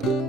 Hello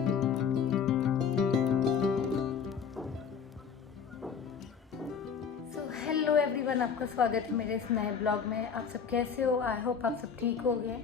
everyone, आपका स्वागत है मेरे इस नए ब्लॉग में। आप सब कैसे हो? आई होप आप सब ठीक हो गए।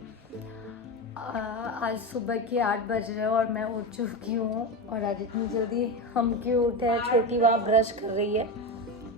आज सुबह के 8 बज रहे हैं और मैं उठ चुकी हूँ। और आज इतनी जल्दी हम क्यों उठे हैं? छोटी वहाँ ब्रश कर रही है।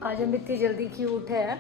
आज हम इतनी जल्दी क्यों उठे हैं?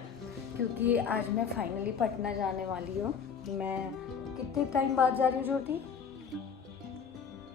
क्योंकि आज मैं फाइनली पटना जाने वाली हूँ। मैं कितने टाइम बाद जा रही हूँ छोटी?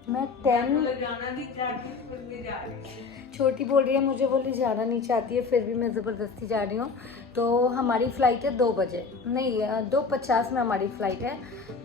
मैं 10 जाना नहीं चाहती, फिर भी जा रही हूँ। छोटी बोल रही है मुझे, बोली जाना नहीं चाहती है, फिर भी मैं ज़बरदस्ती जा रही हूँ। तो हमारी फ़्लाइट है 2 बजे, नहीं 2:50 में हमारी फ़्लाइट है।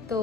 तो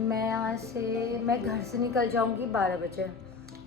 मैं घर से निकल जाऊँगी 12 बजे,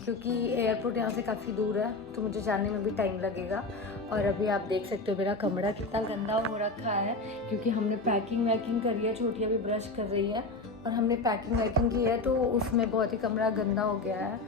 क्योंकि एयरपोर्ट यहाँ से काफ़ी दूर है, तो मुझे जाने में भी टाइम लगेगा। और अभी आप देख सकते हो मेरा कमरा कितना गंदा हो रखा है, क्योंकि हमने पैकिंग वैकिंग करी है। छोटी अभी ब्रश कर रही है और हमने पैकिंग वैकिंग की है, तो उसमें बहुत ही कमरा गंदा हो गया है।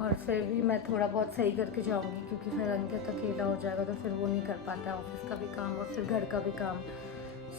और फिर भी मैं थोड़ा बहुत सही करके जाऊंगी, क्योंकि फिर अंकित अकेला हो जाएगा तो फिर वो नहीं कर पाता, ऑफिस का भी काम और फिर घर का भी काम।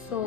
सो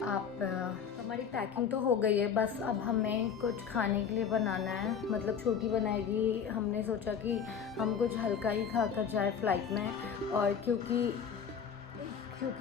हमारी पैकिंग तो हो गई है, बस अब हमें कुछ खाने के लिए बनाना है। मतलब छोटी बनाएगी, हमने सोचा कि हम कुछ हल्का ही खा कर जाए फ़्लाइट में। और क्योंकि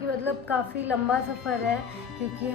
मतलब काफ़ी लंबा सफ़र है, क्योंकि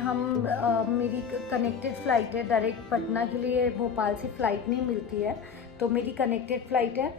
मेरी कनेक्टेड फ़्लाइट है। डायरेक्ट पटना के लिए भोपाल से फ़्लाइट नहीं मिलती है, तो मेरी कनेक्टेड फ़्लाइट है।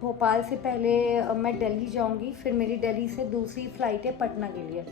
भोपाल से पहले मैं दिल्ली जाऊंगी, फिर मेरी दिल्ली से दूसरी फ़्लाइट है पटना के लिए।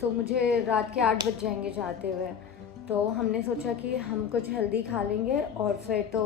सो मुझे रात के 8 बज जाएंगे जाते हुए। तो हमने सोचा कि हम कुछ हेल्दी खा लेंगे। और फिर तो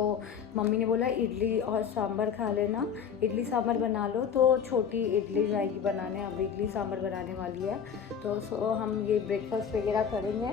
मम्मी ने बोला इडली और सांभर खा लेना, इडली सांभर बना लो। तो छोटी इडली जाएगी बनाने, अब इडली सांभर बनाने वाली है। तो हम ये ब्रेकफास्ट वगैरह करेंगे।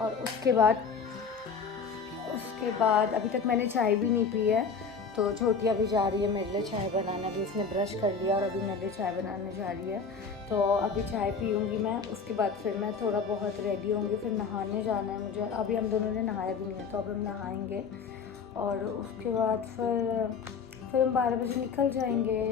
और उसके बाद अभी तक मैंने चाय भी नहीं पी है, तो छोटी अभी जा रही है मेरे लिए चाय बनाना। अभी उसने ब्रश कर लिया और अभी मेरे लिए चाय बनाने जा रही है। तो अभी चाय पीऊँगी मैं, उसके बाद फिर मैं थोड़ा बहुत रेडी होंगी, फिर नहाने जाना है मुझे। अभी हम दोनों ने नहाया भी नहीं है, तो अब हम नहाएंगे। और उसके बाद फिर हम 12 बजे निकल जाएंगे।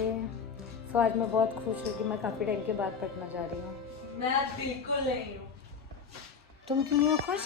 तो आज मैं बहुत खुश हूँ कि मैं काफ़ी टाइम के बाद पटना जा रही हूँ। मैं बिल्कुल नहीं हूँ। तुम क्यों नहीं हो खुश?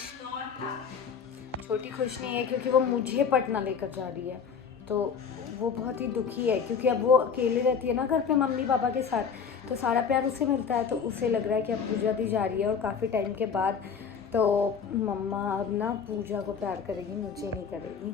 छोटी खुश नहीं है क्योंकि वो मुझे पटना लेकर जा रही है, तो वो बहुत ही दुखी है, क्योंकि अब वो अकेले रहती है ना घर पे मम्मी पापा के साथ, तो सारा प्यार उसे मिलता है। तो उसे लग रहा है कि अब पूजा दी जा रही है और काफ़ी टाइम के बाद, तो मम्मा अब ना पूजा को प्यार करेगी, मुझे नहीं करेगी।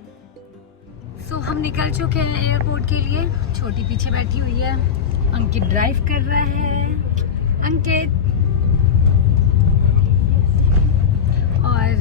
सो हम निकल चुके हैं एयरपोर्ट के लिए। छोटी पीछे बैठी हुई है, अंकित ड्राइव कर रहा है। अंकित, और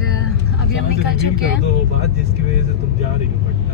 अभी हम निकल चुके हैं। तो बात जिसकी वजह से तुम जा रही हो पटना।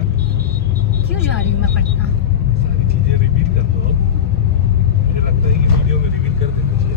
क्यों जा रही हूँ मैं पटना? सारी चीजें रिवील कर दो। मुझे लगता है कि वीडियो में रिवील कर देना चाहिए।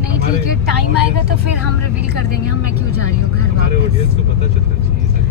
नहीं ठीक है, टाइम आएगा तो फिर हम रिवील कर देंगे मैं क्यों जा रही हूँ घर हमारे वापस। ऑडियंस को पता चलना चाहिए सारी।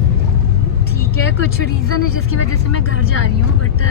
ठीक है, कुछ रीज़न है जिसकी वजह से मैं घर जा रही हूँ, बट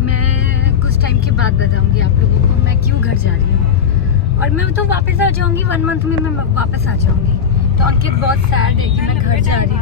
मैं कुछ टाइम के बाद बताऊँगी आप लोगों को मैं क्यों घर जा रही हूँ। और मैं तो वापस आ जाऊँगी, 1 मंथ में मैं वापस आ जाऊँगी। तो अंकित बहुत सैड है कि मैं घर जा रही हूँ।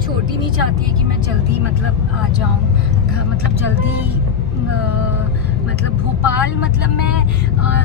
छोटी नहीं चाहती है कि मैं जल्दी मतलब आ जाऊँ, मतलब जल्दी मतलब भोपाल, मतलब मैं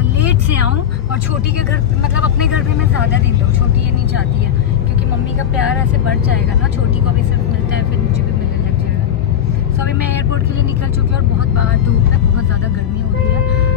लेट से आऊँ और छोटी के घर, मतलब अपने घर पे मैं ज़्यादा दिन रहूँ। छोटी ये नहीं चाहती है, क्योंकि मम्मी का प्यार ऐसे बढ़ जाएगा ना, छोटी को अभी सिर्फ मिलता है, फिर मुझे भी मिलने लग जाएगा। सो अभी मैं एयरपोर्ट के लिए निकल चुकी हूँ और बहुत बाहर धूप है, बहुत ज़्यादा गर्मी हो रही है।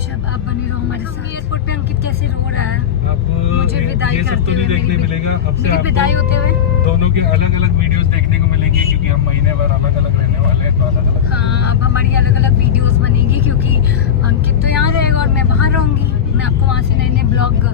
जब आप बने रहो हमारे साथ। एयरपोर्ट पे अंकित कैसे रो रहा है मुझे विदाई करते हुए, देखने मिलेगा अब से, मेरी विदाई होते हुए। दोनों के अलग अलग वीडियोस देखने को मिलेंगे, क्योंकि हम महीने भर अलग अलग रहने वाले हैं, तो अलग अलग। हाँ, अब हमारी अलग अलग वीडियोस बनेंगी, क्योंकि अंकित तो यहाँ रहेगा और मैं वहाँ रहूँगी। मैं आपको वहाँ से नए नए ब्लॉग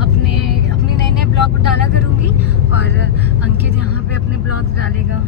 अपने नए नए ब्लॉग डाला करूँगी, और अंकित यहाँ पे अपने ब्लॉग्स डालेगा।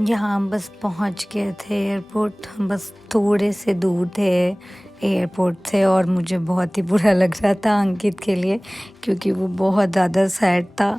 यहाँ हम बस पहुँच गए थे एयरपोर्ट, हम बस थोड़े से दूर थे एयरपोर्ट से। और मुझे बहुत ही बुरा लग रहा था अंकित के लिए, क्योंकि वो बहुत ज़्यादा सैड था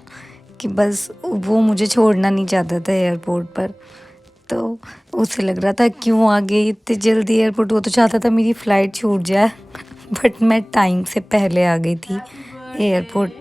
कि बस वो मुझे छोड़ना नहीं चाहता था एयरपोर्ट पर। तो उसे लग रहा था क्यों आ गई इतनी जल्दी एयरपोर्ट, वो तो चाहता था मेरी फ़्लाइट छूट जाए बट मैं टाइम से पहले आ गई थी एयरपोर्ट।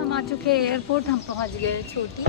हम आ चुके हैं एयरपोर्ट, हम पहुंच गए छोटी।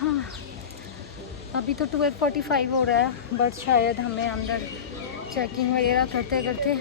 हाँ, अभी तो 12:45 हो रहा है, बट शायद हमें अंदर चेकिंग वगैरह करते करते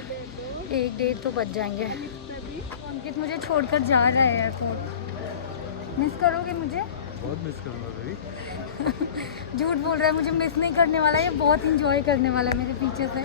1-1:30 तो बज जाएंगे। अंकित मुझे छोड़कर जा रहा है एयरपोर्ट। मिस करोगे मुझे? बहुत मिस करूँगा बेबी। झूठ बोल रहा है, मुझे मिस नहीं करने वाला है, ये बहुत इंजॉय करने वाला है मेरे पीछे से।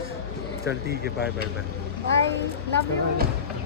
चल ठीक है, bye bye bye bye, love you,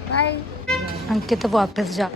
bye. Ankit तो वापस जा।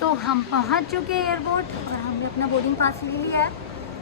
सो हम पहुंच चुके हैं एयरपोर्ट और हमने अपना बोर्डिंग पास ले लिया है।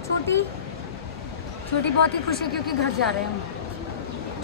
छोटी बहुत ही खुश है क्योंकि घर जा रहे हैं।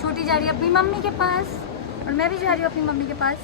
छोटी जा रही है अपनी मम्मी के पास और मैं भी जा रही हूँ अपनी मम्मी के पास।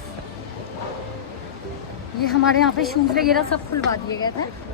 ये हमारे यहाँ पे शूज़ वगैरह सब खुलवा दिए गए थे।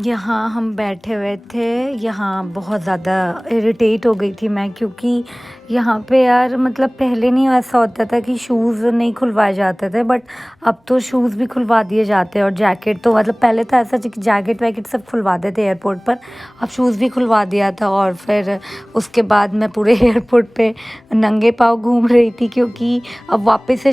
यहाँ हम बैठे हुए थे, यहाँ बहुत ज़्यादा इरिटेट हो गई थी मैं, क्योंकि यहाँ पे यार मतलब पहले नहीं ऐसा होता था कि शूज़ नहीं खुलवाए जाते थे, बट अब तो शूज़ भी खुलवा दिए जाते हैं। और जैकेट तो मतलब पहले तो ऐसा था कि जैकेट वैकेट सब खुलवा देते एयरपोर्ट पर, अब शूज़ भी खुलवा दिया था। और फिर उसके बाद मैं पूरे एयरपोर्ट पे नंगे पाँव घूम रही थी, क्योंकि अब वापस से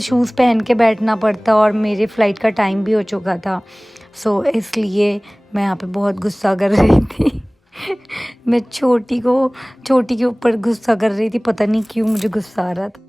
शूज़ पहन के बैठना पड़ता और मेरे फ़्लाइट का टाइम भी हो चुका था। सो इसलिए मैं यहाँ पे बहुत गुस्सा कर रही थी। मैं छोटी के ऊपर गुस्सा कर रही थी, पता नहीं क्यों मुझे गुस्सा आ रहा था।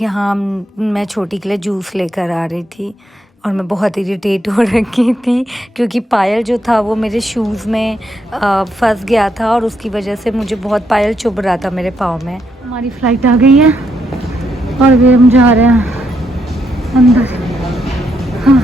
यहाँ मैं छोटी के लिए जूस लेकर आ रही थी और मैं बहुत इरिटेट हो रखी थी, क्योंकि पायल जो था वो मेरे शूज़ में फंस गया था और उसकी वजह से मुझे बहुत पायल चुभ रहा था मेरे पाँव में। हमारी फ़्लाइट आ गई है और वे हम जा रहे हैं अंदर। हाँ,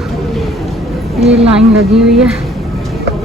ये लाइन लगी हुई है।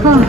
हाँ,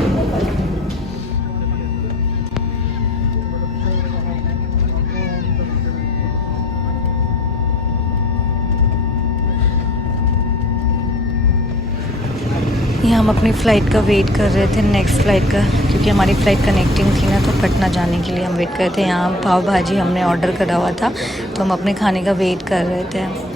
ये हम अपनी फ़्लाइट का वेट कर रहे थे, नेक्स्ट फ़्लाइट का, क्योंकि हमारी फ़्लाइट कनेक्टिंग थी ना, तो पटना जाने के लिए हम वेट कर रहे थे। यहाँ पाव भाजी हमने ऑर्डर करा हुआ था, तो हम अपने खाने का वेट कर रहे थे।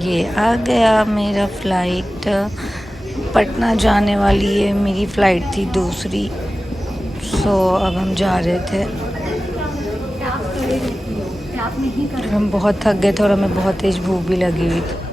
ये आ गया मेरा फ़्लाइट, पटना जाने वाली है। मेरी फ़्लाइट थी दूसरी। सो अब हम जा रहे थे। हम बहुत थक गए थे और हमें बहुत तेज़ भूख भी लगी हुई थी।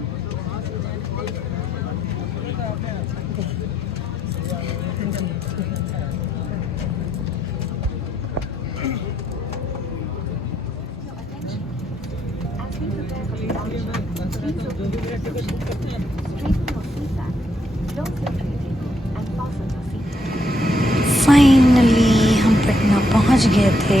फाइनली हम पटना पहुंच गए थे।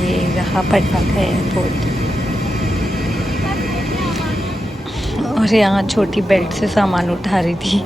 ये रहा पटना का एयरपोर्ट। और यहाँ छोटी बेल्ट से सामान उठा रही थी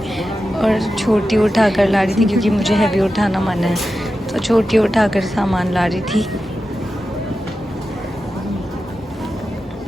और छोटी उठा कर ला रही थी, क्योंकि मुझे हैवी उठाना मन है, तो छोटी उठा कर सामान ला रही थी।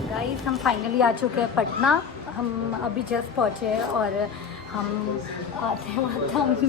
गाइस, हम फाइनली आ चुके हैं पटना। हम अभी जस्ट पहुँचे हैं और हम आते वक्त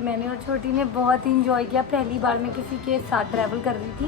मैंने और छोटी ने बहुत इंजॉय किया। पहली बार मैं किसी के साथ ट्रैवल कर रही थी,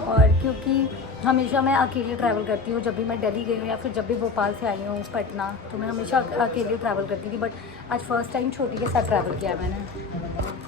और क्योंकि हमेशा मैं अकेले ट्रैवल करती हूँ, जब भी मैं दिल्ली गई हूँ या फिर जब भी भोपाल से आई हूँ पटना, तो मैं हमेशा अकेले ट्रैवल करती थी। बट आज फर्स्ट टाइम छोटी के साथ ट्रैवल किया मैंने।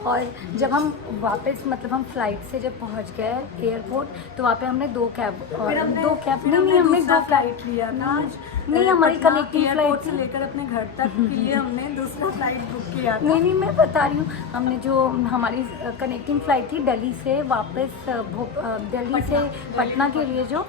और जब हम वापस मतलब हम फ़्लाइट से जब पहुंच गए एयरपोर्ट, तो वहाँ पे हमने दो कैब हमने दो फ्लाइट लिया था। नहीं, हमारी कनेक्टिंग फ्लाइट से लेकर अपने घर तक के लिए हमने दूसरा फ्लाइट बुक किया था। नहीं, मैं बता रही हूँ, हमने जो हमारी कनेक्टिंग फ़्लाइट थी दिल्ली से वापस दिल्ली से पटना के लिए जो,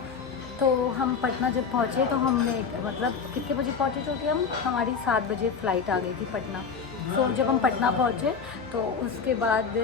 तो हम पटना जब पहुँचे तो हमने मतलब कितने बजे पहुँचे छोटी हम, हमारी 7 बजे फ़्लाइट आ गई थी पटना। तो जब हम पटना पहुँचे तो उसके बाद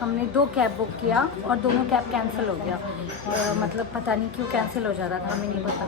हमने 2 कैब बुक किया और दोनों कैब कैंसिल हो गया। मतलब पता नहीं क्यों कैंसिल हो जा रहा था, हमें नहीं पता।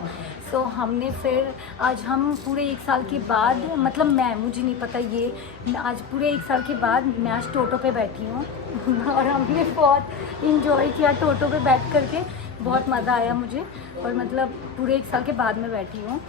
सो हमने फिर आज हम पूरे 1 साल के बाद, मतलब मुझे नहीं पता ये, आज पूरे 1 साल के बाद मैं आज टोटो पे बैठी हूँ और हमने बहुत इंजॉय किया टोटो पे बैठ करके, बहुत मज़ा आया मुझे। और मतलब पूरे 1 साल के बाद मैं बैठी हूँ।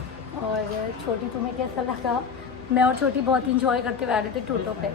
और छोटी, तुम्हें कैसा लगा? मैं और छोटी बहुत इंजॉय करते हुए आ रहे थे टूटो पे।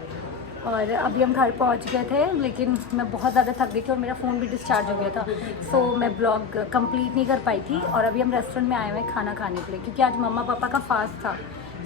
और अभी हम घर पहुंच गए थे, लेकिन मैं बहुत ज़्यादा थक गई थी और मेरा फ़ोन भी डिस्चार्ज हो गया था, सो मैं ब्लॉग कंप्लीट नहीं कर पाई थी। और अभी हम रेस्टोरेंट में आए हुए हैं खाना खाने के लिए, क्योंकि आज मम्मा पापा का फास्ट था।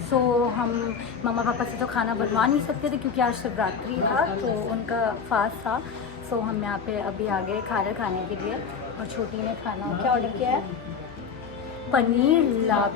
सो हम मम्मा पापा से तो खाना बनवा नहीं सकते थे क्योंकि आज शिवरात्रि था, तो उनका फास्ट था। सो हम यहाँ पे अभी आ गए खाना खाने के लिए। और छोटी ने खाना क्या ऑर्डर किया है? पनीर लाभ।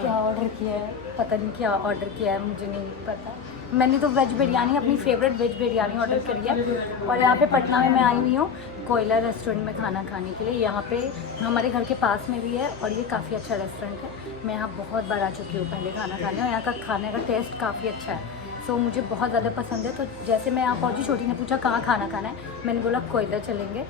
क्या ऑर्डर किया है? पता नहीं क्या ऑर्डर किया है, मुझे नहीं पता। मैंने तो वेज बिरयानी, अपनी फेवरेट वेज बिरयानी ऑर्डर करी है। और यहाँ पे पटना में मैं आई हुई हूँ कोयला रेस्टोरेंट में खाना खाने के लिए। यहाँ पे हमारे घर के पास में भी है और ये काफ़ी अच्छा रेस्टोरेंट है। मैं यहाँ बहुत बार आ चुकी हूँ पहले खाना खाने, और यहाँ का खाने का टेस्ट काफ़ी अच्छा है। सो मुझे बहुत ज़्यादा पसंद है। तो जैसे मैं यहाँ पहुँची, छोटी ने पूछा कहाँ खाना खाना है, मैंने बोला कोयला चलेंगे।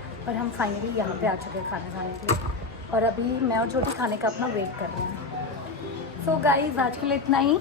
और हम फाइनली यहाँ पे आ चुके हैं खाना खाने के लिए। और अभी मैं और छोटी खाने का अपना वेट कर रहे हैं। सो गाइस, आज के लिए इतना ही,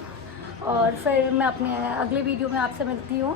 और फिर मैं अपने अगले वीडियो में आपसे मिलती हूँ।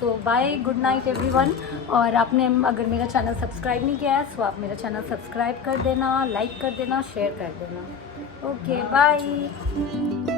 सो बाय, गुड नाइट एवरीवन। और आपने अगर मेरा चैनल सब्सक्राइब नहीं किया है, सो आप मेरा चैनल सब्सक्राइब कर देना, लाइक कर देना, शेयर कर देना। Okay bye.